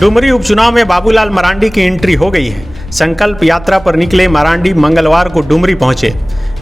डुमरी उपचुनाव में बाबूलाल मरांडी की एंट्री हो गई है। संकल्प यात्रा पर निकले मरांडी मंगलवार को डुमरी पहुंचे।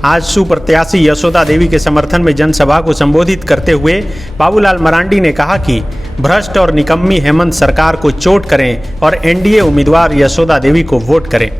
आजसू प्रत्याशी यशोदा देवी के समर्थन में जनसभा को संबोधित करते हुए बाबूलाल मरांडी ने कहा कि भ्रष्ट और निकम्मी हेमंत सरकार को चोट करें और एनडीए उम्मीदवार यशोदा देवी को वोट करें।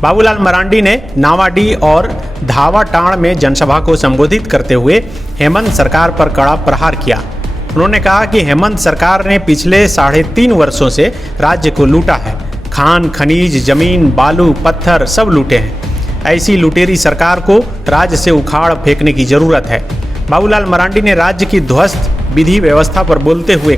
बाबूलाल मरांडी ने नावाडीह और धावाटांड़ में जनसभा को संबोधित करते हुए हेमंत सरकार पर कड़ा प्रहार किया। उन्होंने कहा कि हेमंत सरकार ने पिछले 3.5 वर्षों से राज्य को लूटा है। खान खनीज, जमीन, बालू, पत्थर सब लूटे हैं। ऐसी लुटेरी सरकार को राज्य से उखाड़ फेंकने की जरूरत है। बाबूलाल मरांडी ने राज्य की ध्वस्त विधि व्यवस्था पर बोलते हुए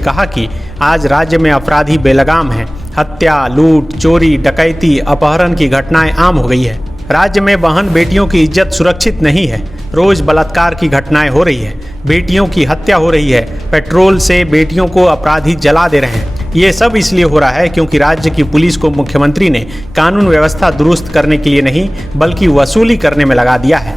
कहा कि आज राज्य में अपराधी बेलगाम हैं। हत्या, लूट, चोरी, डकैती, अपहरण की घटनाएं आम हो गई है। राज्य में बहन बेटियों की इज्जत सुरक्षित नहीं है। रोज बलात्कार की घटनाएं हो रही है। बेटियों की हत्या हो रही है। पेट्रोल से बेटियों को अपराधी जला दे रहे हैं। ये सब इसलिए हो रहा है क्योंकि राज्य की पुलिस को मुख्यमंत्री ने कानून व्यवस्था दुरुस्त करने के लिए नहीं बल्कि वसूली करने में लगा दिया है।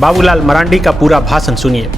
बाबूलाल मरांडी का पूरा भाषण सुनिए।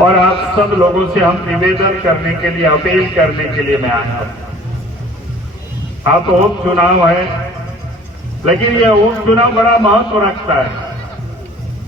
और आप सब लोगों से हम निवेदन करने के लिए, अपील करने के लिए मैं आया हूं। आप उपचुनाव है, लेकिन यह उपचुनाव बड़ा महत्व रखता है।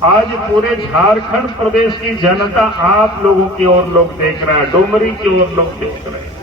आज पूरे झारखंड प्रदेश की जनता आप लोगों की ओर लोग देख रहा है, डुमरी की ओर लोग देख रहे हैं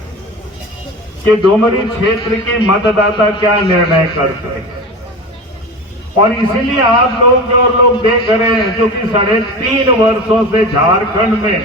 कि डुमरी क्षेत्र के मतदाता क्या निर्णय करते हैं। और इसीलिए आप लोग जो लोग देख रहे हैं, जो कि 3.5 वर्षों से झारखंड में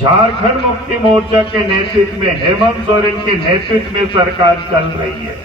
झारखंड मुक्ति मोर्चा के नेतृत्व में, हेमंत सोरेन के नेतृत्व में सरकार चल रही है।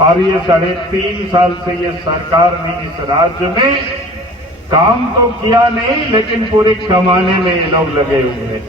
और ये 3.5 साल से ये सरकार ने इस राज्य में काम तो किया नहीं, लेकिन पूरे कमाने में ये लोग लगे हुए हैं।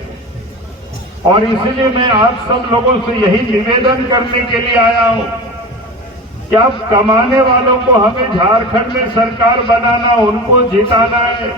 और इसलिए मैं आप सब लोगों से यही निवेदन करने के लिए आया हूं कि आप कमाने वालों को हमें झारखंड में सरकार बनाना, उनको जिताना है।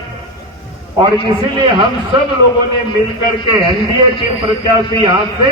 और इसीलिए हम सब लोगों ने मिलकर के एनडीए के प्रत्याशी यहां से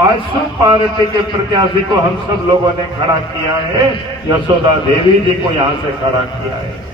आजसू पार्टी के प्रत्याशी को हम सब लोगों ने खड़ा किया है, यशोदा देवी जी को यहां से खड़ा किया है।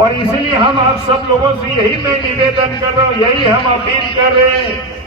और इसीलिए हम आप सब लोगों से यही मैं निवेदन कर रहा हूं, यही हम अपील कर रहे हैं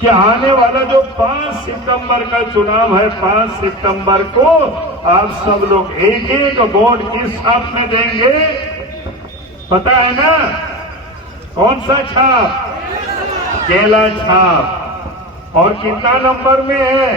कि आने वाला जो 5 सितंबर का चुनाव है, 5 सितंबर को आप सब लोग एक वोट किस छाप में देंगे पता है ना? कौन सा छाप? केला छाप। और कितना नंबर में है?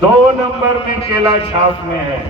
2 नंबर में केला छाप में है।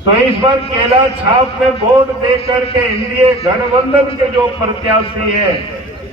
तो इस बार केला छाप में वोट देकर के एनडीए गठबंधन के जो प्रत्याशी है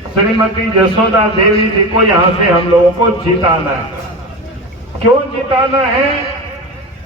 श्रीमती यशोदा देवी जी को यहां से हम लोगों को जिताना है। क्यों जिताना है?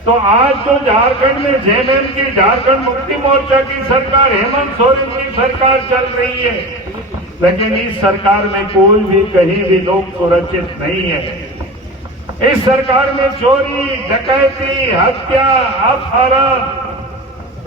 तो आज जो झारखंड में जेएमएम की, झारखंड मुक्ति मोर्चा की सरकार, हेमंत सोरेन की सरकार चल रही है, लेकिन इस सरकार में कोई भी कहीं भी लोग सुरक्षित नहीं है। इस सरकार में चोरी, डकैती, हत्या, अपहरण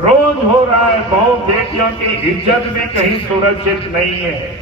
रोज हो रहा है। बहु बेटियों की इज्जत भी कहीं सुरक्षित नहीं है।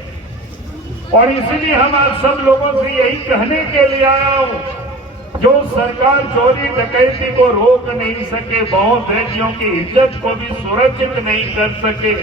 और इसलिए हम आज सब लोगों से यही कहने के लिए आया हूं, जो सरकार चोरी डकैती को रोक नहीं सके, बहु बेटियों की इज्जत को भी सुरक्षित नहीं कर सके,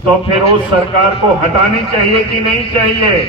तो फिर उस सरकार को हटानी चाहिए कि नहीं चाहिए?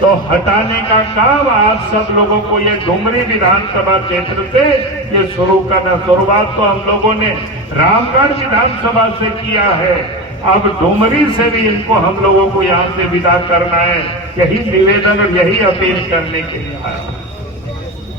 तो हटाने का काम आप सब लोगों को ये डुमरी विधानसभा क्षेत्र से ये शुरू करना। शुरुआत तो हम लोगों ने रामगढ़ विधानसभा से किया है, अब डुमरी से भी इनको हम लोगों को यहाँ से विदा करना है। यही निवेदन और यही अपील करने के लिए आया।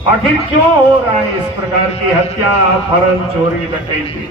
आखिर क्यों हो रहा है इस प्रकार की हत्या, अपहरण, चोरी, डकैती?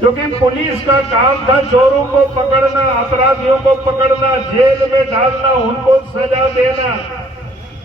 क्योंकि पुलिस का काम था चोरों को पकड़ना, अपराधियों को पकड़ना, जेल में डालना, उनको सजा देना।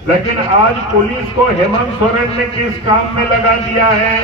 लेकिन आज पुलिस को हेमंत सोरेन ने किस काम में लगा दिया है?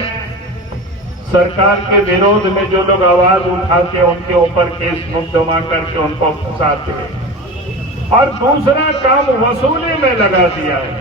सरकार के विरोध में जो लोग आवाज उठाते उनके ऊपर केस मुकदमा करके उनको फंसाते हैं। और दूसरा काम वसूली में लगा दिया है,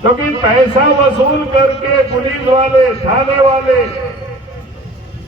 क्योंकि पैसा वसूल करके पुलिस वाले, थाने वाले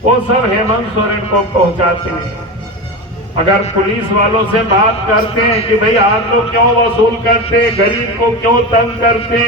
वो सब हेमंत सोरेन को पहुंचाते हैं। अगर पुलिस वालों से बात करते हैं कि भाई आप लोग क्यों वसूल करते, गरीब को क्यों तंग करते,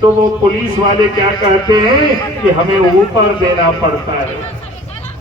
तो वो पुलिस वाले क्या कहते हैं कि हमें ऊपर देना पड़ता है।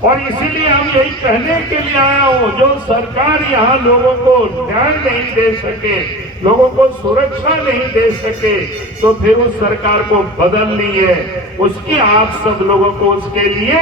और इसीलिए हम यही कहने के लिए आया हूं, जो सरकार यहाँ लोगों को न्याय नहीं दे सके, लोगों को सुरक्षा नहीं दे सके, तो फिर उस सरकार को बदलनी है। उसकी आप सब लोगों को उसके लिए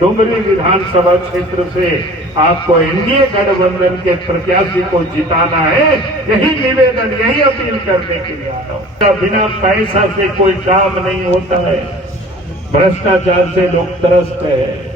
डुमरी विधानसभा क्षेत्र से आपको एनडीए गठबंधन के प्रत्याशी को जिताना है। यही निवेदन, यही अपील करने के लिए आया हूं। बिना पैसा से कोई काम नहीं होता है, भ्रष्टाचार से लोग त्रस्त है,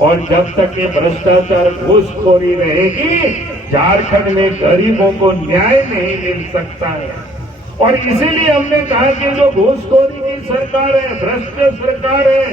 और जब तक ये भ्रष्टाचार घूसखोरी रहेगी, झारखंड में गरीबों को न्याय नहीं मिल सकता है। और इसीलिए हमने कहा कि जो घूसखोरी की सरकार है, भ्रष्ट सरकार है,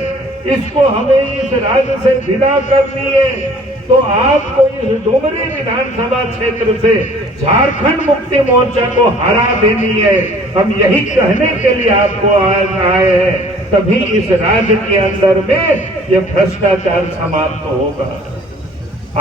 इसको हमें इस राज्य से विदा करनी है। तो आपको इस डुमरी विधानसभा क्षेत्र से झारखंड मुक्ति मोर्चा को हरा देनी है। हम यही कहने के लिए आपको आज आए हैं, तभी इस राज्य के अंदर में ये भ्रष्टाचार समाप्त होगा।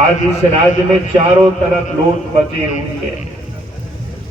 आज इस राज्य में चारों तरफ लूट मची हुई है,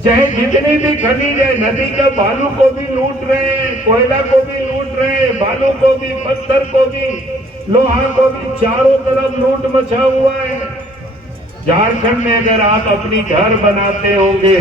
चाहे जितनी भी खनिज है, नदी का बालू को भी लूट रहे हैं, कोयला को भी लूट रहे हैं, बालू को भी, पत्थर को भी, लोहा को भी, चारों तरफ लूट मचा हुआ है। झारखंड में अगर आप अपनी घर बनाते होंगे,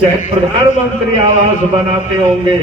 चाहे प्रधानमंत्री आवास बनाते होंगे,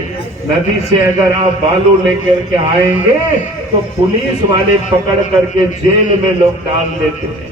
नदी से अगर आप बालू लेकर के आएंगे तो पुलिस वाले पकड़ करके जेल में लोग डाल देते हैं,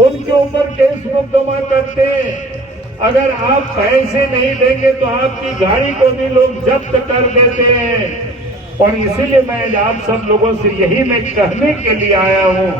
उनके ऊपर केस मुकदमा करते हैं। अगर आप पैसे नहीं देंगे तो आपकी गाड़ी को भी लोग जब्त कर देते हैं। और इसीलिए मैं आप सब लोगों से यही मैं कहने के लिए आया हूं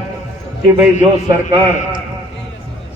कि भाई जो सरकार,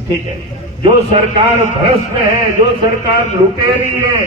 ठीक है, जो सरकार भ्रष्ट है, जो सरकार लुटेरी है,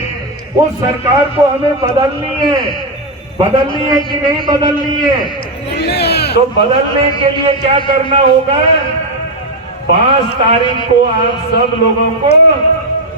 उस सरकार को हमें बदलनी है। बदलनी है कि नहीं बदलनी है? तो बदलने के लिए क्या करना होगा? 5 तारीख को आप सब लोगों को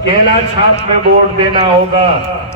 केला छाप में वोट देना होगा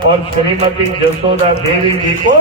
और श्रीमती जसोदा देवी जी को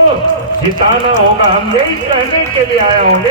जिताना होगा। हम यही कहने के लिए आया हूँ।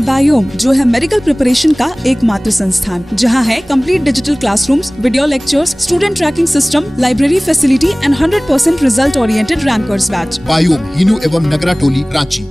बायोम जो है मेडिकल प्रिपरेशन का एकमात्र संस्थान, जहां है complete digital classrooms, video lectures, student tracking system, library facility and 100% result oriented rankers batch. Biome, Hinoo एवं नगरा टोली, Ranchi.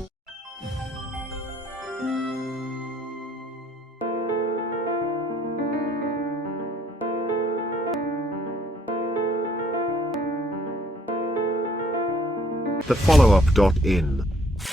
thefollowup.in.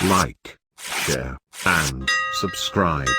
Like, share, and subscribe.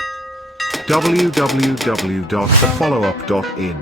www.thefollowup.in